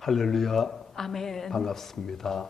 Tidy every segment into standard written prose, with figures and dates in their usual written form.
할렐루야. 아멘. 반갑습니다.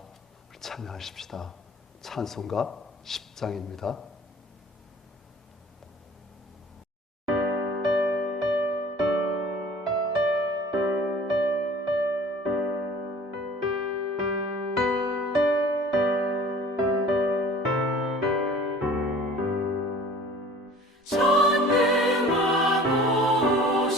찬양하십시다. 찬송가 10장입니다.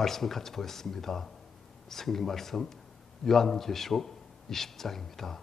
말씀을 같이 보겠습니다. 성경 말씀 요한계시록 20장입니다.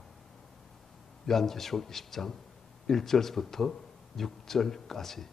요한계시록 20장 1절부터 6절까지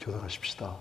교독하십시다.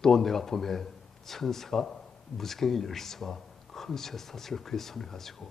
또 내가 보매 천사가 무지개의 열쇠와 큰 쇠사슬을 그의 손에 가지고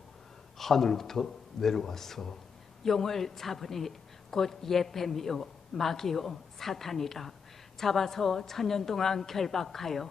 하늘부터 내려와서 용을 잡으니 곧 예뱀이요 마귀요 사탄이라. 잡아서 천년 동안 결박하여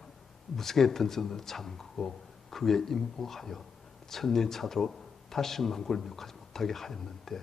무지개에 던져서 잠그고 그 위에 임봉하여 천년 차도로 다시 만국을 묘하지 못하게 하였는데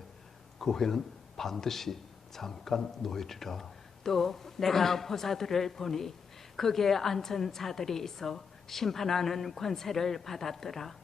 그 후에는 반드시 잠깐 놓이리라. 또 내가 보사들을 보니 거기에 앉은 자들이 있어 심판하는 권세를 받았더라.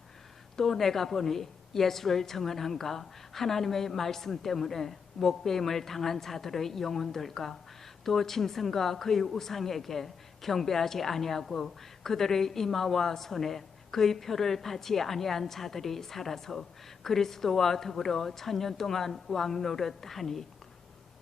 또 내가 보니 예수를 증언한가 하나님의 말씀 때문에 목배임을 당한 자들의 영혼들과 또 짐승과 그의 우상에게 경배하지 아니하고 그들의 이마와 손에 그의 표를 받지 아니한 자들이 살아서 그리스도와 더불어 천년 동안 왕노릇하니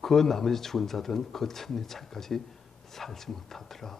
그 나머지 죽은 자들은 그 천년 차까지 살지 못하더라.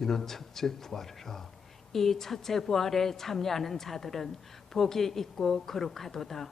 이는 첫째 부활이라. 이 첫째 부활에 참여하는 자들은 복이 있고 거룩하도다.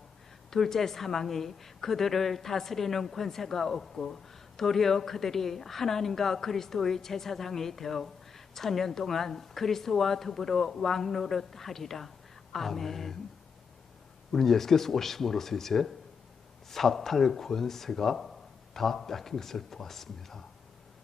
둘째 사망이 그들을 다스리는 권세가 없고 도리어 그들이 하나님과 그리스도의 제사장이 되어 천년 동안 그리스도와 더불어 왕노릇하리라. 아멘. 우리는 예수께서 오심으로써 이제 사탄의 권세가 다 뺏긴 것을 보았습니다.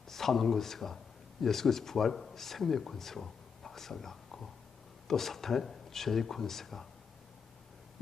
사망 권세가 예수께서 부활 생명의 권세로 박살났고 또 사탄의 죄의 권세가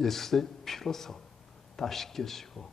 예수의 피로서 다 씻겨지고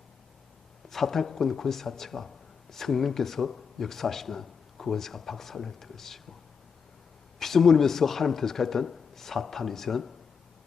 사탄이 갖고 있는 권세 자체가 성령께서 역사하시면 그 권세가 박살날 것이고 피조물이면서 하나님 대적했던 사탄이 이제는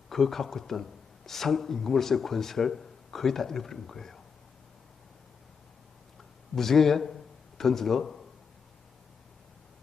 그 갖고 있던 상 임금으로서의 권세를 거의 다 잃어버린 거예요. 무지개에 던져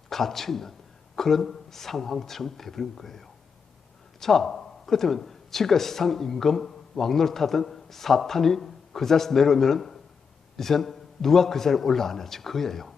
갇혀있는 그런 상황처럼 되버린 거예요. 자, 그렇다면 지금까지 세상 임금 왕노릇하던 사탄이 그 자리에서 내려오면 이젠 누가 그 자리에 올라가냐? 지금 그예요.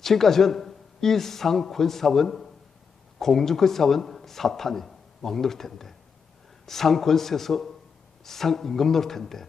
지금까지는 이 세상 권사원, 공중 권사원 사탄이 왕노릇했는데 상 권세에서 상 임금 노릇했는데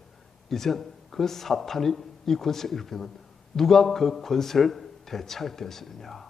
이젠 그 사탄이 이 권세를 이루면 누가 그 권세를 대체할 되었느냐?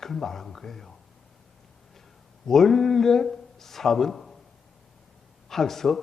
그걸 말한 거예요. 원래 사람은 하나님께서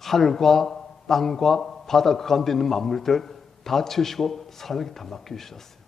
하늘과 땅과 바다 그 가운데 있는 만물들 다 지으시고 사람에게 다 맡겨주셨어요.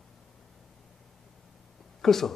그래서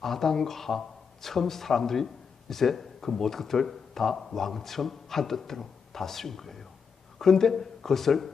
아담과 하와 처음 사람들이 이제 그 모든 것들 다 왕처럼 한 뜻대로 다스린 거예요. 그런데 그것을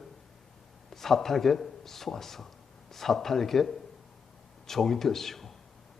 사탄에게 쏘아서 사탄에게 종이 되어지고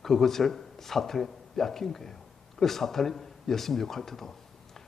그것을 사탄에 뺏긴 거예요. 그래서 사탄이 예수님 욕할 때도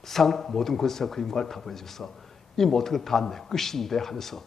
상 모든 권세와 그 영광을 다 보여줘서 이 모든 걸 다 내 것인데 하면서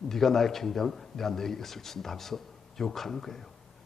네가 나의 경배하면 내가 너에게 이것을 준다 하면서 욕하는 거예요.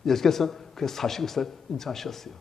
예수께서는 그 사실 것을 인정하셨어요.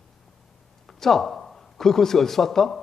자, 그 권세가 어디서 왔다?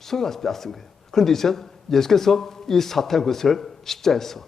소에 가서 뺏은 거예요. 그런데 이제 예수께서 이 사탄의 것을 십자에서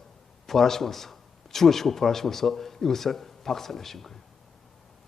부활하시면서 죽으시고 부활하시면서 이것을 박살내신 거예요.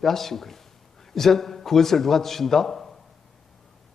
빼앗으신 거예요. 이제 그것을 누구한테 주신다?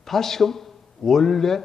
다시금 원래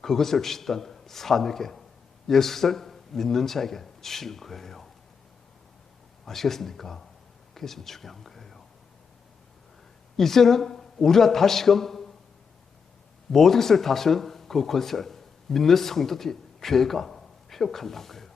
그것을 주셨던 사람에게 예수를 믿는 자에게 주시는 거예요. 아시겠습니까? 그게 좀 중요한 거예요. 이제는 우리가 다시금 모든 것을 다스리는 그 권세를 믿는 성도들이 교회가 회복한다는 거예요.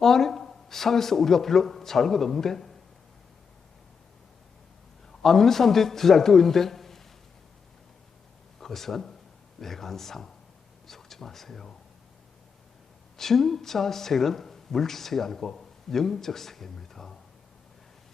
아니, 세상에서 우리가 별로 잘한 것 없는데? 안 믿는 사람들이 더 잘 되고 있는데? 그것은 외관상 속지 마세요. 진짜 세계는 물질 세계 아니고 영적 세계입니다.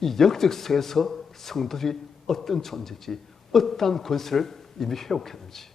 이 영적 세계에서 성도들이 어떤 존재인지, 어떠한 권세를 이미 회복했는지,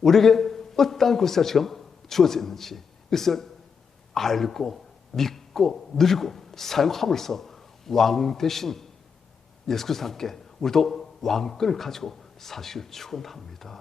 우리에게 어떠한 권세가 지금 주어져 있는지 이것을 알고 믿고 누리고 사용함으로써 왕 대신 예수 그리스도와 함께 우리도 왕권을 가지고 사실을 축원합니다.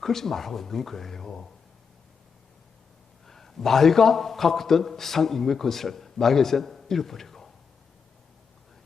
그러지 말라고 있는 거예요. 마귀가 갖고 있던 세상 인물의 권세를 마귀가 이제 잃어버리고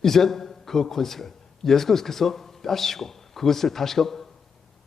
이제 그 권세를 예수 그리스도께서 빼앗으시고 그것을 다시금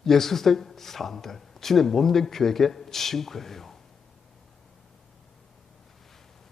예수 그리스도의 사람들, 주님의 몸된 교회에게 주신 거예요.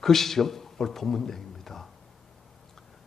그것이 지금 오늘 본문 내용입니다.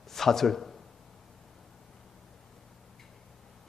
4절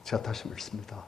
제가 다시 읽습니다.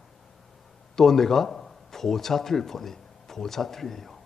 또 내가 보좌들을 보니 보좌들이에요.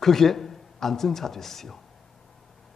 거기에 앉은 자도 있어요.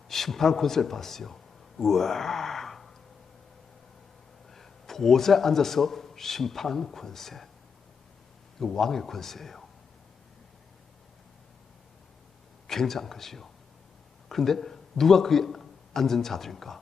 심판 권세를 받았어요. 우와! 보좌에 앉아서 심판하는 권세. 이거 왕의 권세예요. 굉장한 것이요. 그런데 누가 거기 앉은 자들인가?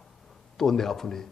또 내가 보니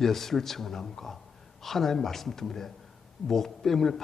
예수를 증언함과 하나님의 말씀 때문에 목뱀을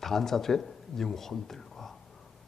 당한 자들의 영혼들과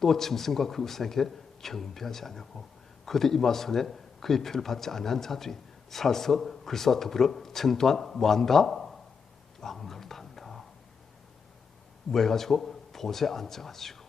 또 짐승과 그 우상에게 경배하지 않냐고 그들의 이마손에 그의 표를 받지 않은 자들이 살아서 그리스도와 더불어 전도한 뭐한다? 왕노릇한다. 뭐 해가지고? 보좌에 앉아가지고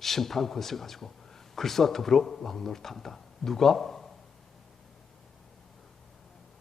심판 권세를 가지고 그리스도와 더불어 왕노릇한다. 누가?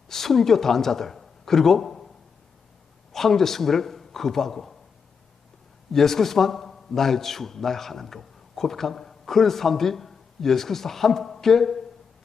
순교 당한 자들, 그리고 황제 숭배를 거부하고 예수 그리스도만 나의 주, 나의 하나님으로 고백한 그런 사람들이 예수 그리스도와 함께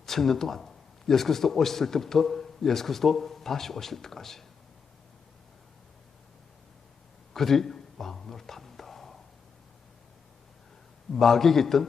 1000년 동안 예수 그리스도 오셨을 때부터 예수 그리스도 다시 오실 때까지 그들이 왕노릇한다. 마귀에게 있던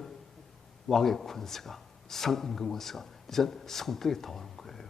왕의 권세가, 상임금 권세가 이젠 성도에게 다 오는 거예요.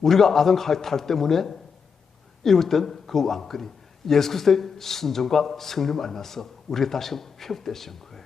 우리가 아담 하와 탈 때문에 이루었던 그 왕권이 예수 그리스도의 순종과 승리를 알면서 우리가 다시 회복되시는 거예요.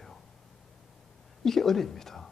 이게 은혜입니다.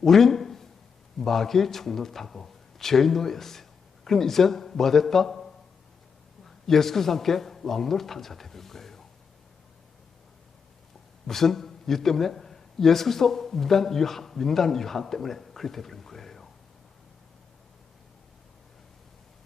우린 마귀의 총노를 타고 죄의 노예였어요. 그런데 이제 뭐가 됐다? 예수 그리스도와 함께 왕노를 탄 자가 되는 거예요. 무슨 이유 때문에? 예수 그리스도 민단 유한 때문에 그렇게 되어버린 거예요.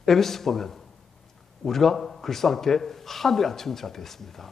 에베소 보면 우리가 그리스도와 함께 하늘에 앉힌 자가 되었습니다.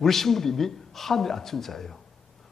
우리 신분이 이미 하늘에 앉힌 자예요.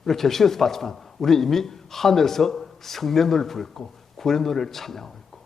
우리 겹식에서 봤지만 우리는 이미 하늘에서 성령 노래를 부르고 구원의 노래를 찬양하고 있고,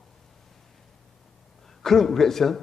그런 우리가 이제는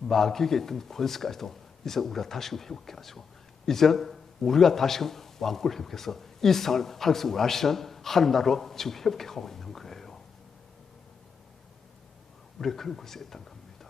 마귀에게 있던 권세까지도 이제 우리가 다시금 회복해가지고, 이제는 우리가 다시금 왕권을 회복해서 이 세상을 하나님께서 원하시는 하나님 나라로 지금 회복해가고 있는 거예요. 우리가 그런 권세가 있다는 겁니다.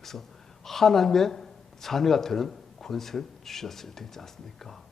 그래서 하나님의 자녀가 되는 권세를 주셨어야 되지 않습니까?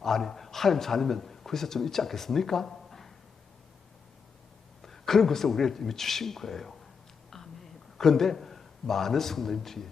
아니, 하나님 자녀면 권세 좀 있지 않겠습니까? 그런 것을 우리에게 이미 주신 거예요. 그런데 많은 성도님들이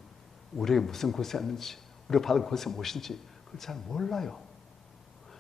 우리에게 무슨 권세가 있는지, 우리가 받은 권세가 무엇인지 그걸 잘 몰라요.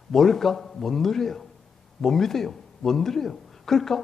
모를까? 못 누려요. 못 믿어요. 못 누려요. 그러니까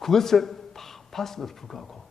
그것을 다 봤음에도 불구하고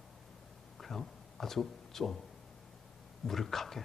그냥 아주 좀 무력하게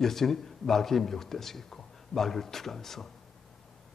여전히 마귀에 미혹되시겠고, 마귀를 두려워하면서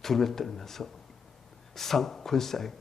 두려움에 떨면서 세상 권세에게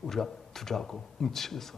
우리가 두려워하고 훔치면서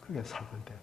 그렇게 살건데,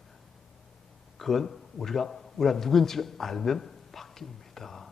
그건 우리가 누군지를 알면 바뀝니다.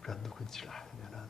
우리가 누군지를 알면은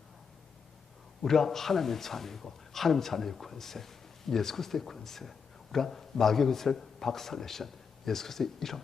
우리가 하나님의 자녀이고, 하나님 자녀의 권세, 예수 그리스도의 권세, 우리가 마귀의 권세를 박살내신 예수 그리스도의 이름,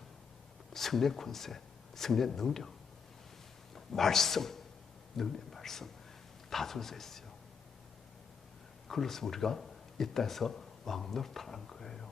승리의 권세, 승리의 능력, 말씀, 능력의 말씀 다 주어져 있어요. 그래서 우리가 이 땅에서 왕노릇하는 거예요.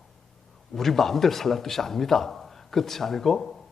우리 마음대로 살라는 뜻이 아닙니다. 그 뜻이 아니고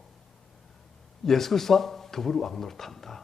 예수 그리스도와 더불어 왕노릇한다.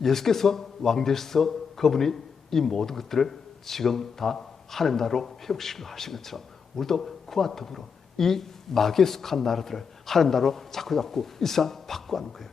예수께서 왕 되셔서 그분이 이 모든 것들을 지금 다 하나님 나라로 회복시키려 하신 것처럼 우리도 그와 더불어 이 마귀에 속한 나라들을 하나님 나라로 자꾸 이 세상을 바꿔가는 거예요.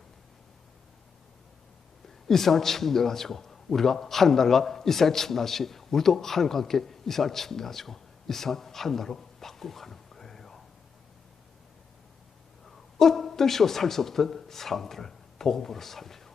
이 세상을 침략해가지고 우리가 하나님 나라가 이 세상을 침략하시, 우리도 하나님과 함께 이 세상을 침략해가지고 이 세상을 하나님 나라로 바꿔가는 거예요. 어떤 식으로 살 수 없던 사람들을 복음으로 살리고,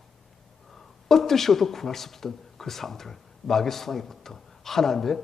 어떤 식으로도 구할 수 없던 그 사람들을 마귀 수상에부터 하나님의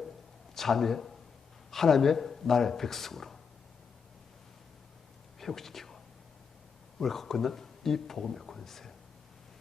자녀, 하나님의 나라의 백성으로 회복시키고, 우리가 갖고 있는 이 복음의 권세,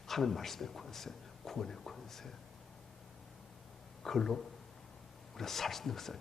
하나님 말씀의 권세, 구원의 권세, 그걸로 우리가 살 수 있는 것을,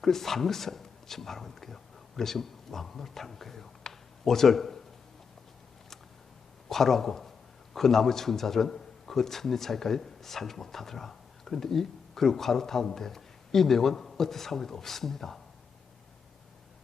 그래서 사는 것을 지금 말하고 있는 거예요. 우리가 지금 왕노릇하는 거예요. 5절, 과로하고 그 나머지 죽은 자들은 그 천리 차이까지 살지 못하더라. 그런데 그리고 과로하는데 이 내용은 어떤 상황에도 없습니다.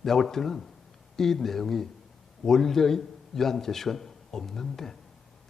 내가 볼 때는 이 내용이 원래의 요한계시록은 없는데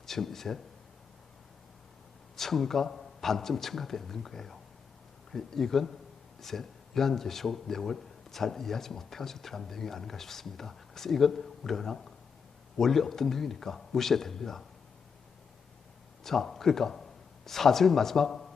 지금 이제 반쯤 첨가되어 있는 거예요. 이건 이제 요한계시록 내용을 잘 이해하지 못해가지고 들어간 내용이 아닌가 싶습니다. 그래서 이건 우리가 그냥 원래 없던 내용이니까 무시해야 됩니다. 자, 그러니까 4절 마지막,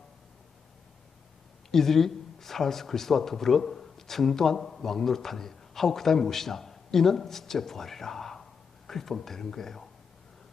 이들이 살아서 그리스도와 더불어 천동안 왕노릇하니 하고 그 다음에 무엇이냐? 이는 첫째 부활이라. 그렇게 보면 되는 거예요.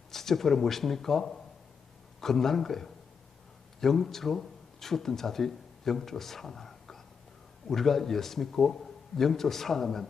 첫째 부활은 무엇입니까? 겁나는 거예요. 영적으로 죽었던 자들이 영적으로 살아나는 것. 우리가 예수 믿고 영적으로 살아나면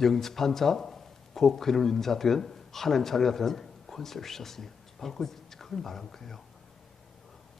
영접한 자, 곧 그를 있는 자들은 하나님 자녀가 되는 권세를 주셨으니 바로 그걸 말한 거예요.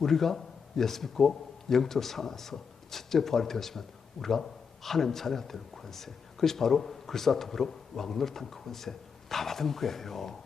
우리가 예수 믿고 영적으로 살아나서 첫째 부활이 되었으면 우리가 하나님 자녀가 되는 권세, 그것이 바로 그리스도와 더불어 왕노릇한 그 권세 다 받은 거예요.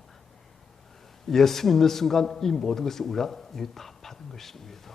예수 믿는 순간 이 모든 것을 우리가 이미 다 받은 것입니다.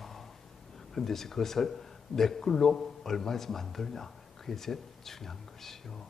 그런데 이제 그것을 내 걸로 얼마에서 만들냐, 그게 이제 중요한 것이요.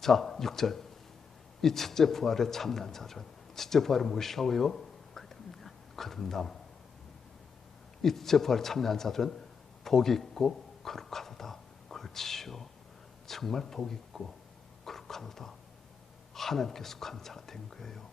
자, 6절. 이 첫째 부활에 참여한 자들은, 첫째 부활은 무엇이라고요? 거듭남. 이 첫째 부활에 참여한 자들은 복이 있고 거룩하도다. 그렇지요. 정말 복이 있고 거룩하도다. 하나님께 속한 자가 된 거예요.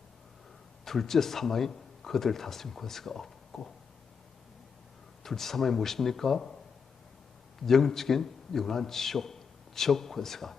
둘째 사망이 그들을 다스린 권세가 없고, 둘째 사망이 무엇입니까? 영적인 영원한 지옥 권세가,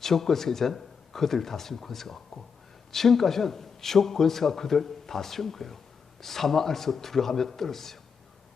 지옥 권세가 이제는 그들을 다스린 권세가 없고, 지금까지는 지옥 권세가 그들을 다스린 거예요. 사망 안에서 두려워하며 떨었어요.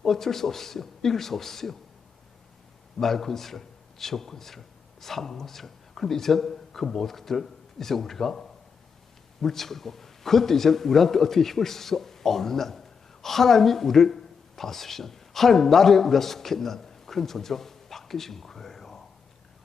어쩔 수 없어요. 이길 수 없어요. 말 권세를, 지옥 권세를, 사망 권세를. 그런데 이제 그 모든 것들을 이제 우리가 물리쳐버리고, 그것도 이제 우리한테 어떻게 힘을 쓸 수 없는, 하나님이 우리를 다스리시는, 하나님 나라에 우리가 속해 있는 그런 존재로 바뀌신 거예요.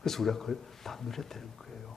그래서 우리가 그걸 다 누려야 되는 거예요.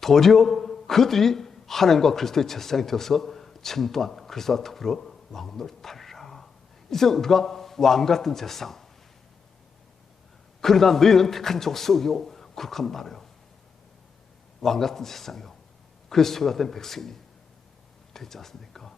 도리어 그들이 하나님과 그리스도의 제사장이 되어서 전동안 그리스도와 더불어 왕노릇하리라. 이제 우리가 왕 같은 제사장. 그러나 너희는 택한 족속이요 거룩한 나라요. 왕 같은 제사장이요. 그래서 소유가 된 백성이 되지 않습니까?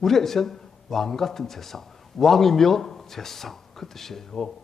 우리가 이제 왕 같은 제사장. 왕이며 제사장. 그 뜻이에요.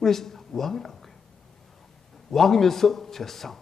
우리 왕이라는 거예요. 왕이면서 제사장.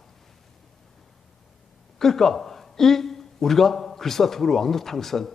그러니까 이 우리가 그리스도와 더불어 왕노릇하는 것은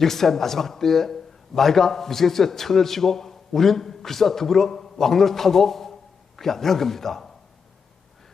역사의 마지막 때에 마귀가 무지개수에 천을 치고 우린 그리스도와 더불어 왕노릇하고 그게 아니란 겁니다.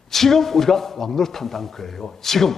지금 우리가 왕노릇한다는 거예요. 지금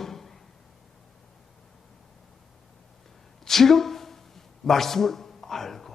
말씀을 알고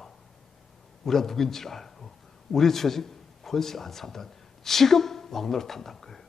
우리가 누구인지를 알고 우리 주어진 권세를 안 산다는, 지금 왕노릇한다는 거예요.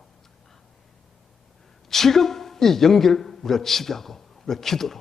지금 이 연기를 우리가 지배하고 우리가 기도로,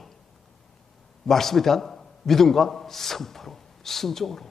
말씀에 대한 믿음과 선포로, 순종으로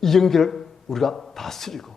이 연기를 우리가 다스리고,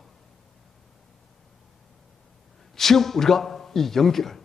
지금 우리가 이 연기를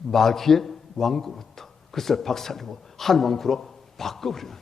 마귀의 왕국부터 그것을 박살내고 한 왕국으로 바꿔버리는,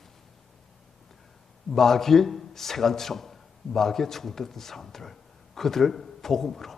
마귀의 세간처럼 마귀의 종되던 사람들을, 그들을 복음으로,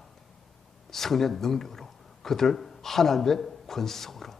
성령의 능력으로, 그들을 하나님의 권성으로,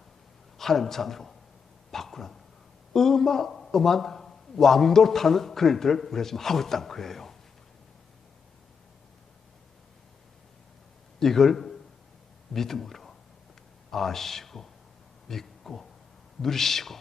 하나님 자녀로 바꾸는 어마어마한 왕노릇하는 그런 일들을 우리가 지금 하고 있다는 거예요. 이걸 믿음으로 아시고 믿고 누리시고,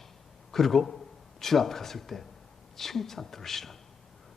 그리고 주님 앞에 갔을 때 칭찬 들으시는,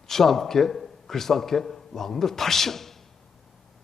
주와 함께 그리스도와 함께 왕노릇하시는,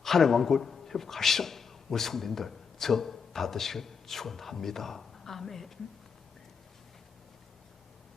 하나님 왕국을 회복하시는 우리 성도님들 저 다 되시길 축원합니다. 아멘.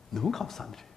너무 감사한 일이에요.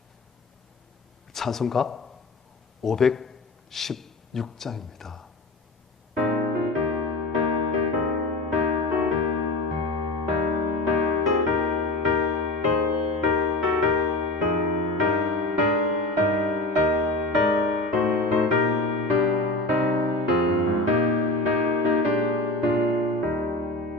찬송가 516장입니다.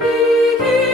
이 길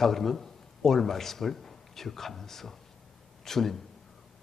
자, 그러면 오늘 말씀을 기억하면서 주님,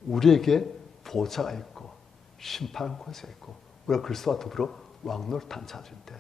우리에게 보좌가 있고 심판 권세가 있고 우리가 그리스도와 더불어 왕노릇한 자들인데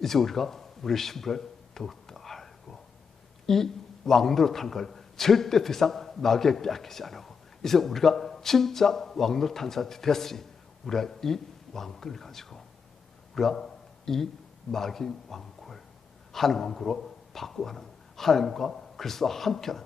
이제 우리가 우리의 신분을 더욱더 알고 이 왕노릇한 걸 절대 더 이상 마귀에 빼앗기지 않고 이제 우리가 진짜 왕노릇한 자들이 됐으니 우리가 이 왕권을 가지고 우리가 이 마귀 왕국을 하나님 왕국으로 바꾸어가는 하나님과 그리스도와 함께하는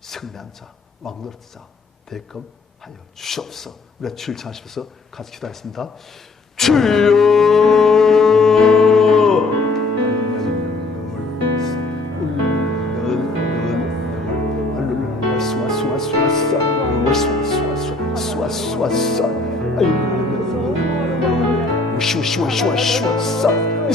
승리한 자, 왕노릇자 되게끔 하여 주시옵소서. 우리가 주를 찬양하시면서 같이 기도하겠습니다. 주여